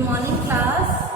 Morning class.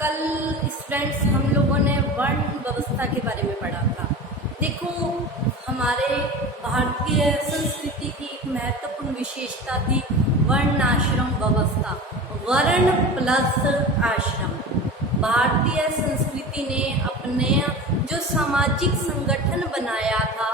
कल students हम लोगों ने वर्ण व्यवस्था के बारे में पढ़ा था। देखो, हमारे भारतीय संस्कृति की एक महत्वपूर्ण विशेषता थी वर्णाश्रम व्यवस्था, वर्ण प्लस आश्रम। भारतीय संस्कृति ने अपने जो सामाजिक संगठन बनाया था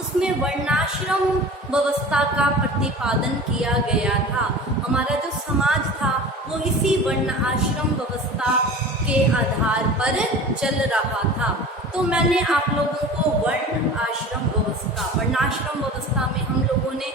उसमें वर्णाश्रम व्यवस्था का प्रतिपादन किया गया था। हमारा जो समाज था वो इसी वर्ण आश्रम व्यवस्था के आधार पर चल रहा था। तो मैंने आप लोगों को वर्णाश्रम व्यवस्था में हम लोगों ने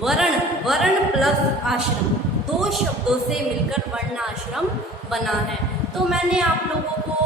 वर्ण प्लस आश्रम दो शब्दों से मिलकर वर्णाश्रम बना है। तो मैंने आप लोगों को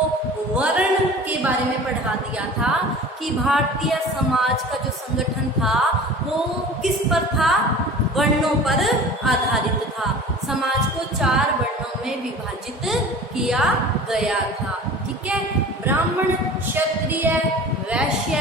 वर्ण के बारे में पढ़ा दिया था कि भारतीय समाज का जो संगठन था वो किस पर था, वर्णों पर आधारित था। समाज को 4 वर्णों में विभाजित किया गया था। ठीक है, ब्राह्मण, क्षत्रिय, वैश्य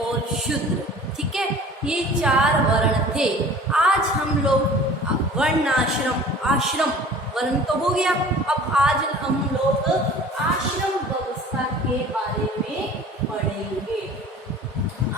और शूद्र। ठीक है, ये 4 वर्ण थे। आज हम लोग आश्रम वर्ण तो हो गया, अब आज हम लोग आश्रम व्यवस्था के बारे में पढ़ेंगे।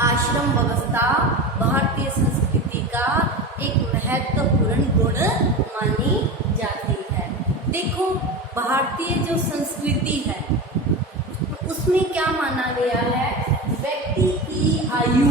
आश्रम व्यवस्था भारतीय संस्कृति का एक महत्वपूर्ण गुण मानी जाती है। देखो, भारतीय जो संस्कृति है उसमें क्या माना गया है, व्यक्ति की आयु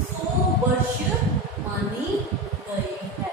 100 वर्ष मानी गई है।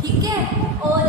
ठीक है, और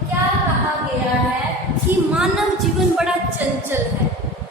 क्या कहा गया है कि मानव जीवन बड़ा चंचल है।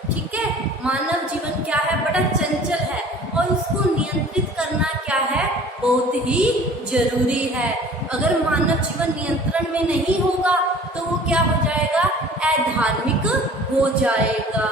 ठीक है, मानव जीवन क्या है, बड़ा चंचल है और उसको नियंत्रित करना क्या है, बहुत ही जरूरी है। अगर मानव जीवन नियंत्रण में नहीं होगा तो वो क्या हो जाएगा, अधार्मिक हो जाएगा।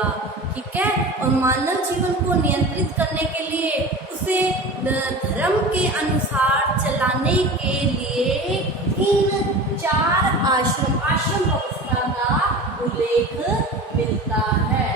ठीक है, और मानव जीवन को नियंत्रित करने के लिए उसे धर्म के अनुसार चलाने के लिए इन 4 आश्रम व्यवस्था का उल्लेख मिलता है।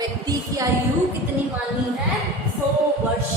व्यक्ति की आयु कितनी मानी है, 100 वर्ष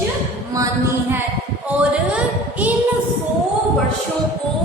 मानी है। और इन 100 वर्षों को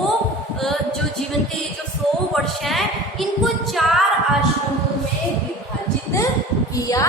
जो जीवन के ये जो 100 वर्ष हैं इनको 4 आश्रमों में विभाजित किया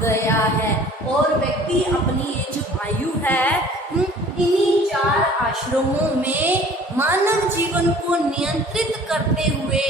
गया है। और व्यक्ति अपनी ये जो आयु है इन्हीं 4 आश्रमों में मानव जीवन को नियंत्रित करते हुए,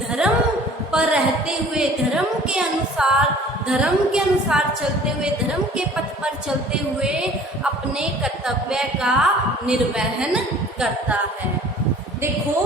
धर्म पर रहते हुए, धर्म के अनुसार चलते हुए, धर्म के पथ पर चलते हुए अपने कर्तव्य का निर्वहन करता है। देखो,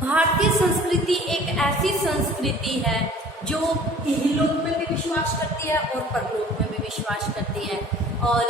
भारतीय संस्कृति एक ऐसी संस्कृति है जो इहलोक में भी विश्वास करती है और परलोक में भी विश्वास करती है। और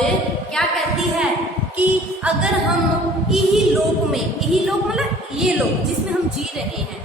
क्या कहती है कि अगर हम इहलोक मतलब ये लोक जिसमें हम जी रहे हैं,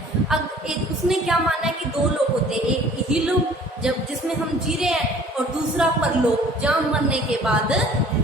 उसने क्या माना है कि 2 लोक होते हैं, एक इहलोक जब जिसमें हम जी रहे हैं और दूसरा परलोक जहाँ मरने के बाद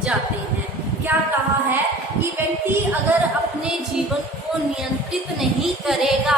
जाते हैं। क्या कहा है कि व्यक्ति अगर अपने जीवन को नियंत्रित नहीं करेगा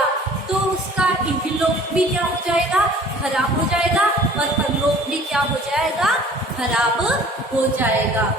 तो उसका इहलोक भी क्या हो जाएगा, खराब हो जाएगा, और परलोक भी क्या हो जाएगा, खराब हो जाएगा।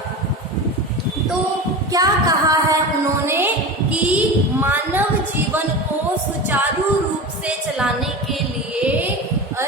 तो क्या कहा है उन्होंने कि मानव जीवन को सुचारू रूप से चलाने के लिए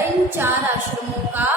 इन 4 आश्रमों का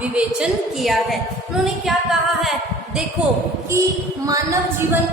विवेचन किया है। उन्होंने क्या कहा है, देखो कि मानव जीवन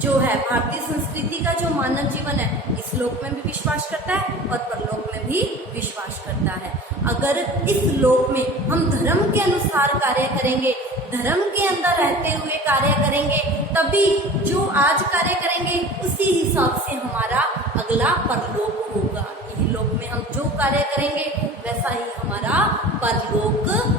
जो है, भारतीय संस्कृति का जो मानव जीवन है इस लोक में भी विश्वास करता है और परलोक में भी विश्वास करता है। अगर इस लोक में हम धर्म के अनुसार कार्य करेंगे, धर्म के अंदर रहते हुए कार्य करेंगे, तभी जो आज कार्य करेंगे उसी हिसाब से हमारा अगला परलोक होगा। इस लोक में हम जो कार्य करेंगे वैसा ही हमारा परलोक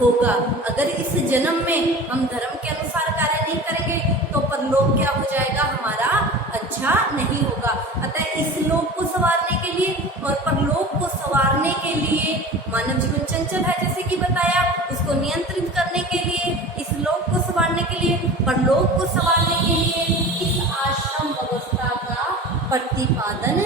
होगा। अगर इस जन्म में हम धर्म के अनुसार कार्य नहीं करेंगे तो परलोक क्या हो जाएगा, हमारा अच्छा नहीं होगा। अतः इस लोक को संवारने के लिए और परलोक को संवारने के लिए, मानव जीवन चंचल है जैसे कि बताया, उसको नियंत्रित करने के लिए, इस लोक को संवारने के लिए, परलोक को संवारने के लिए इस आश्रम व्यवस्था का प्रतिपादन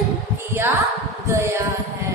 किया गया है।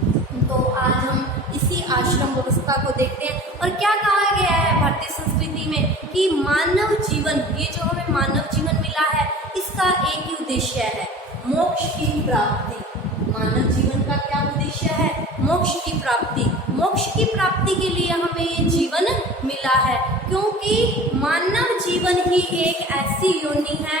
तो आज हम इसी आश्रम व्यवस्था को देखते हैं। और क्या कहा गया है भारतीय संस्कृति में कि मानव जीवन, ये जो हमें मानव जीवन मिला है इसका एक ही उद्देश्य है, मोक्ष मोक्ष की प्राप्ति। मानव जीवन का क्या उद्देश्य है? मोक्ष की प्राप्ति। मोक्ष की प्राप्ति के लिए हमें ये जीवन मिला है, क्योंकि मानव जीवन ही एक ऐसी योनि है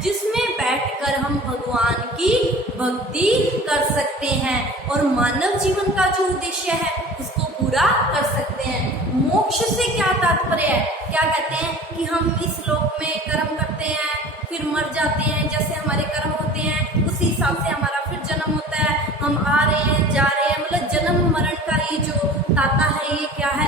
जिसमें बैठकर हम भगवान की भक्ति कर सकते हैं और मानव जीवन का जो उद्देश्य है उसको पूरा कर सकते हैं। मोक्ष से क्या तात्पर्य है? क्या कहते हैं कि हम इस लोक में कर्म करते हैं, फिर मर जाते हैं, जैसे हमारे कर्म होते हैं उसी हिसाब से हमारा फिर जन्म होता है, हम आ रहे हैं जा रहे हैं, मतलब जन्म मरण का ये जो ताता है ये क्या है,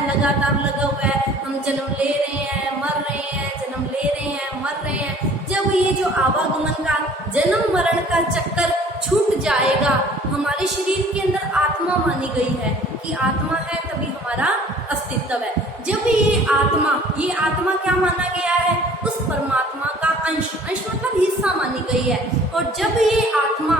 लगातार लगा हुआ है। हम जन्म ले रहे हैं, मर रहे हैं, जन्म ले रहे हैं, मर रहे हैं। जब ये जो आवागमन का जन्म मरण का चक्कर छूट जाएगा, हमारे शरीर के अंदर आत्मा मानी गई है कि आत्मा है तभी हमारा अस्तित्व है। जब ये आत्मा क्या माना गया है? उस परमात्मा का अंश मतलब हिस्सा मानी गई है। और जब ये आत्मा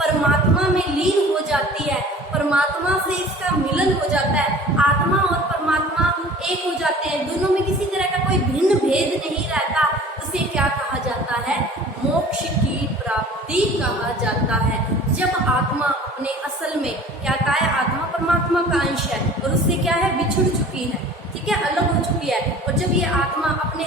परमात्मा में लीन हो जाती है, परमात्मा से इसका मिलन हो जाता है, आत्मा और परमात्मा एक हो जाते हैं, दोनों में किसी तरह का कोई भिन्न भेद नहीं रहता, उसे क्या कहा जाता है? मोक्ष की प्राप्ति कहा जाता है। जब आत्मा अपने असल में क्या कहा है? आत्मा परमात्मा का अंश है और उससे क्या है? बिछुड़ चुकी है, ठीक है, अलग हो चुकी है। और जब ये आत्मा अपने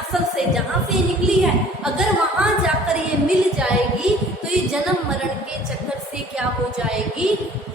असल से जहाँ से निकली है, अगर वहाँ जाकर ये मिल जाएगी तो ये जन्म मरण के चक्कर से क्या हो जाएगी?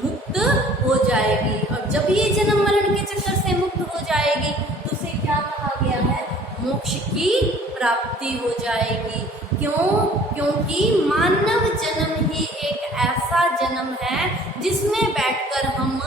मुक्त हो जाएगी। और जब ये जन्म मरण के चक्कर से मुक्त हो जाएगी तो उसे क्या कहा गया है? मोक्ष की प्राप्ति हो जाएगी। क्यों? क्योंकि मानव जन्म ही एक ऐसा जन्म है जिसमें बैठकर हम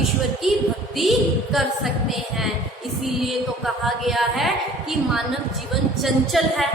ईश्वर की भक्ति कर सकते हैं। इसीलिए तो कहा गया है कि मानव जीवन चंचल है,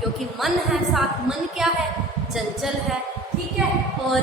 क्योंकि मन है साथ। मन क्या है? चंचल है, ठीक है। और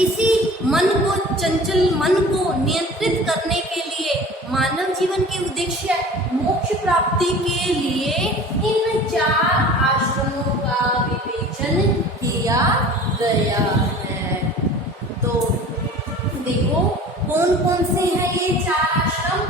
इसी मन को, चंचल मन को नियंत्रित करने के लिए मानव जीवन के उद्देश्य मोक्ष प्राप्ति के लिए इन 4 आश्रमों का विवेचन किया गया है। तो देखो कौन कौन से हैं ये 4 आश्रम?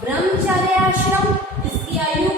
ब्रह्मचर्य आश्रम, जिसकी आयु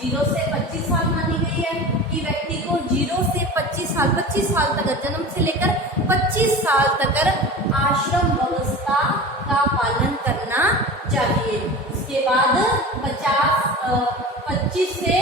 0 से 25 साल मानी गई है कि व्यक्ति को 0 से 25 साल तक, जन्म से लेकर 25 साल तक आश्रम व्यवस्था का पालन करना चाहिए। उसके बाद 25 से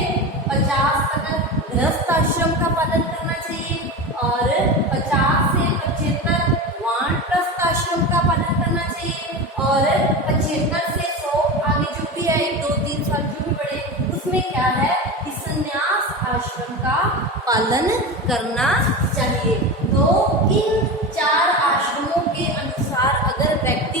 50 तक गृहस्थ आश्रम का पालन करना चाहिए और 50 से 75 वानप्रस्थ आश्रम का पालन करना चाहिए और 75 से 100 आगे जो भी है 2-3 साल जो भी बढ़े उसमें क्या है कि संन्यास आश्रम का पालन करना चाहिए। तो इन 4 आश्रमों के अनुसार अगर व्यक्ति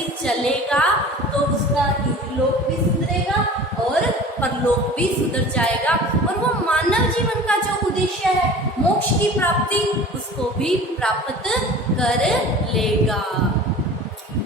चलेगा तो उसका इहलोक भी सुधरेगा और परलोक भी सुधर जाएगा और वो मानव जीवन का जो उद्देश्य है मोक्ष की प्राप्ति उसको भी प्राप्त कर लेगा।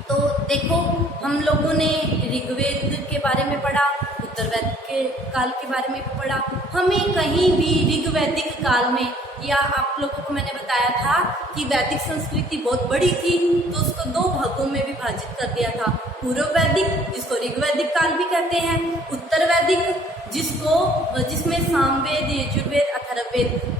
तो देखो हम लोगों ने ऋग्वेद के बारे में पढ़ा, उत्तरवैदिक के काल के बारे में पढ़ा। हमें कहीं भी ऋग्वैदिक काल में, या आप लोगों को मैंने बताया था कि वैदिक संस्कृति बहुत बड़ी थी तो उसको 2 भागों में विभाजित कर दिया था। पूर्व वैदिक, जिसको ऋग्वैदिक काल भी कहते हैं, उत्तर वैदिक जिसमें सामवेद, यजुर्वेद, अथर्ववेद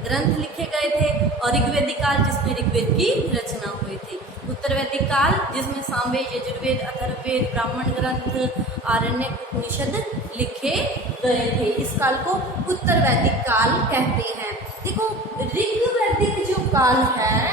ग्रंथ लिखे गए थे और ऋग्वैदिक काल जिसमें ऋग्वेद की रचना हुई थी। उत्तर वैदिक काल जिसमें सामवेद, यजुर्वेद, अथर्ववेद, ब्राह्मण ग्रंथ, आरण्यक, उपनिषद लिखे गए थे। इस काल को उत्तर वैदिक काल कहते हैं। देखो ऋग्वैदिक जो काल है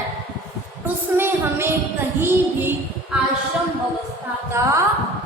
उसमें हमें कहीं भी आश्रम व्यवस्था का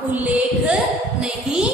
उल्लेख नहीं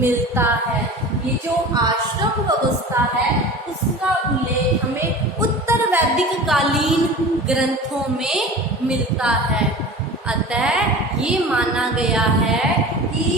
मिलता है। ये जो आश्रम व्यवस्था है उसका उल्लेख हमें उत्तर वैदिक कालीन ग्रंथों में मिलता है। अतः ये माना गया है कि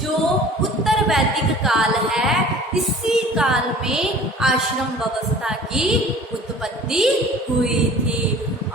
जो उत्तर वैदिक काल है इसी काल में आश्रम व्यवस्था की उत्पत्ति हुई थी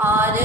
और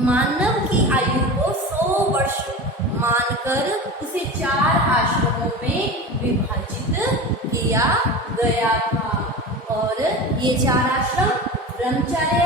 मानव की आयु को 100 वर्ष मानकर उसे 4 आश्रमों में विभाजित किया गया था। और ये 4 आश्रम ब्रह्मचर्य,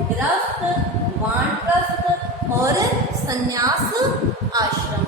गृहस्थ, वानप्रस्थ और संन्यास आश्रम।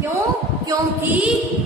क्यों? क्योंकि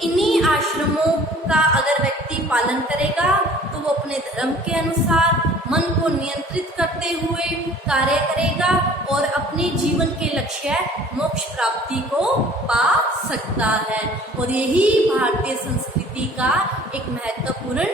इन्हीं आश्रमों का अगर व्यक्ति पालन करेगा तो वो अपने धर्म के अनुसार मन को नियंत्रित करते हुए कार्य करेगा और अपने जीवन के लक्ष्य मोक्ष प्राप्ति को पा सकता है। और यही भारतीय संस्कृति का एक महत्वपूर्ण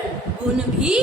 गुण भी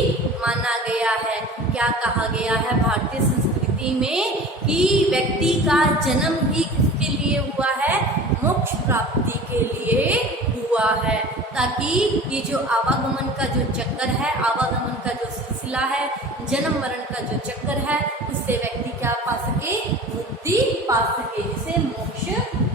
माना गया है। क्या कहा गया है भारतीय संस्कृति में कि व्यक्ति का जन्म ही किसके लिए हुआ है? मोक्ष प्राप्ति के लिए हुआ है, ताकि ये जो आवागमन का जो चक्कर है, आवागमन का जो सिलसिला है, जन्म मरण का जो चक्कर है, उससे व्यक्ति क्या पा सके? मुक्ति पा सके, जिसे मोक्ष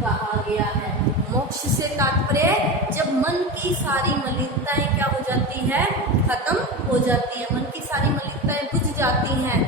कहा गया है। मोक्ष से तात्पर्य जब मन की सारी मलिनताएं क्या हो जाती है? खत्म हो जाती है, मन की सारी मलिनताएं बुझ जाती हैं,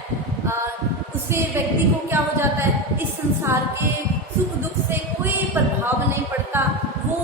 उससे व्यक्ति को क्या हो जाता है? इस संसार के सुख दुख से कोई प्रभाव नहीं पड़ता। वो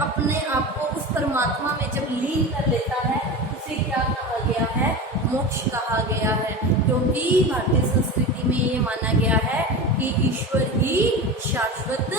अपने आप को उस परमात्मा में जब लीन कर लेता है, उसे क्या कहा गया है? मोक्ष कहा गया है। क्योंकि भारतीय संस्कृति में ये माना गया है कि ईश्वर ही शाश्वत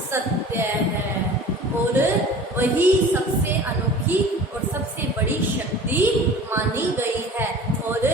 सत्य है और वही सबसे अनोखी और सबसे बड़ी शक्ति मानी गई है और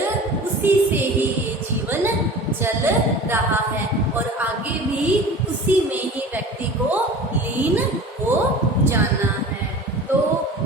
उसी से ही ये जीवन चल रहा है और आगे भी उसी में ही व्यक्ति को लीन हो जाना है। तो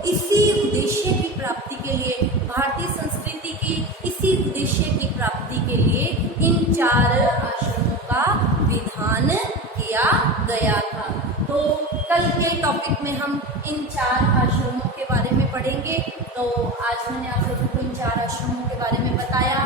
इसी उद्देश्य की प्राप्ति के लिए, भारतीय संस्कृति की इसी उद्देश्य की प्राप्ति के लिए इन 4 आश्रमों का विधान किया गया था। तो कल के टॉपिक में हम इन 4 आश्रमों के बारे में पढ़ेंगे। तो आज मैंने आप लोगों को इन 4 आश्रमों के बारे में बताया,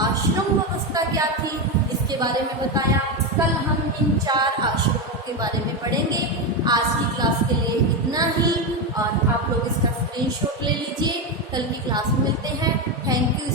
आश्रम व्यवस्था क्या थी इसके बारे में बताया। कल हम इन 4 आश्रमों के बारे में पढ़ेंगे। आज की क्लास के लिए इतना ही और आप लोग इसका स्क्रीनशॉट ले लीजिए। कल की क्लास में मिलते हैं। Thank you.